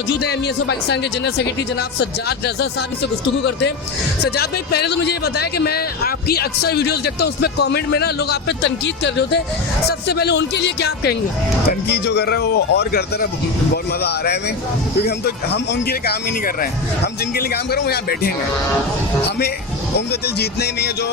मौजूद है एमईएसओ पाकिस्तान के जनरल सेक्रेटरी जनाब सज्जाद रज़ा साहब, इससे गुफ्तगू करते हैं। सज्जाद भाई, पहले तो मुझे ये बताया कि मैं आपकी अक्सर वीडियोस देखता हूँ, उसमें कमेंट में ना लोग आप पे तनकीद कर रहे होते हैं। सबसे पहले उनके लिए क्या आप कहेंगे? तनकीद जो कर रहे हैं वो और करते रहे, बहुत मज़ा आ रहा है हमें, क्योंकि हम उनके लिए काम ही नहीं कर रहे हैं। हम जिनके लिए काम कर रहे हैं वो यहाँ बैठे हैं। हमें उनका दिल जीतना ही नहीं है जो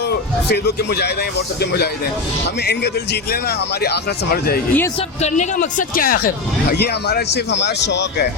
फेसबुक के मुजाहिद हैं, व्हाट्सएप के मुजाहिद हैं। हमें इनका दिल जीत लेना, हमारी आखिरत संवर जाएगी। ये सब करने का मकसद क्या है आखिर? ये हमारा सिर्फ हमारा शौक है।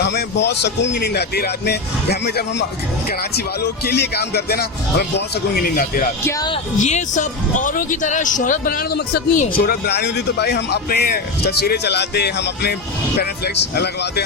हमें बहुत सुकून की नींद आती है रात में। हमें जब हम कराची वालों के लिए काम करते हैं ना, हमें बहुत सुकून की नींद आती है रात। क्या ये सब औरों की तरह शोहरत बनाना तो मकसद नहीं है? शोहरत बनानी होती तो भाई हम अपने तस्वीरें चलाते, हम अपने पैराफ्लेक्स लगवाते,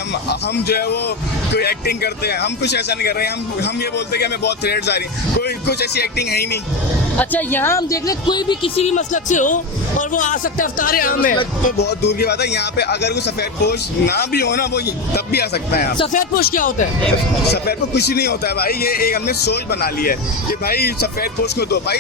हम जो है वो कोई एक्टिंग करते हैं। हम कुछ ऐसा नहीं कर रहे हैं। हम ये बोलते हैं कि हमें बहुत थ्रेड्स आ रही हैं। कोई कुछ ऐसी एक्टिंग है ही नहीं। अच्छा, यहाँ हम देख रहे हैं कोई भी किसी भी मसलक से हो और वो आ सकता है अफ्तार आम में। तो बहुत दूर की बात है। यहाँ पे अगर कोई सफेद पोश ना भी हो ना, वो तब भी आ सकता है यहाँ। सफेद पोश क्या होता है? सफेद पोश कुछ नहीं होता है भाई। ये एक हमने सोच बना ली है कि भाई सफेद पोश को दो। भाई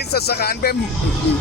इस दस्तरखान पे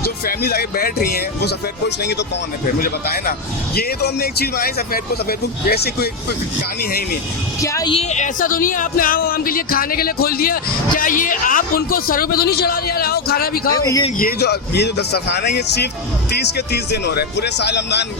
जो फैमिली आगे बैठ रही हैं वो सफेद पोश लेंगे तो कौन है फिर? मुझे बताए ना। ये तो हमने एक चीज बनाई, सफेद पोश जैसे कोई कहानी है ही नहीं। क्या ये ऐसा तो नहीं है आपने आम के लिए खाने के लिए खोल दिया? क्या ये आप उनको सरों पे तो नहीं चढ़ा दिया, आओ खाना भी खाओ? ये जो दस्तरखान है ये सिर्फ 30 के 30 दिन हो रहे हैं। पूरे साल रमजान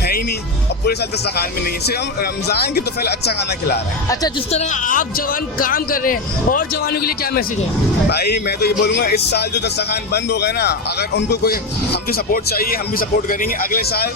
है ही नहीं और पूरे साल दस्तरखान में नहीं है। सिर्फ हम रमजान के तो पहले अच्छा खाना खिला रहे हैं। अच्छा, जिस तरह आप जवान काम कर रहे हैं और जवानों के लिए क्या मैसेज है? भाई मैं तो ये बोलूँगा, इस साल जो दस्तरखान बंद हो गए ना, अगर उनको कोई हमसे सपोर्ट चाहिए हम भी सपोर्ट करेंगे। अगले साल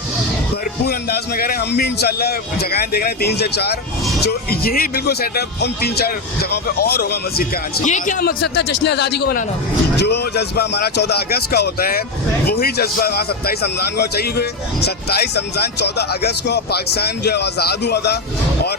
भरपूर अंदाज में करें। हम भी इंशाल्लाह जगहें देख रहे हैं 3 से 4, जो यही बिल्कुल सेटअप उन 3-4 जगहों पे और होगा मस्जिद का। ये क्या मकसद था जश्न आज़ादी को बनाना? जो जज्बा हमारा 14 अगस्त का होता है वही जज्बा हमारा 27 रमजान को चाहिए। 27 रमजान 14 अगस्त को पाकिस्तान जो है आज़ाद हुआ था, और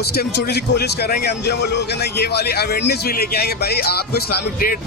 उसके हम छोटी सी कोशिश करेंगे। हम जो है वो लोगों के ना ये वाली अवेयरनेस भी लेके आएंगे। भाई आपको इस्लामिक डेट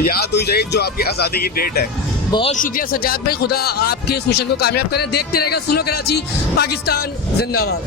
याद हुई चाहिए जो आपकी आज़ादी की डेट है। बहुत शुक्रिया सज्जाद भाई, खुदा आपके इस मिशन को कामयाब करें। देखते रहेगा सुनो कराची, पाकिस्तान जिंदाबाद।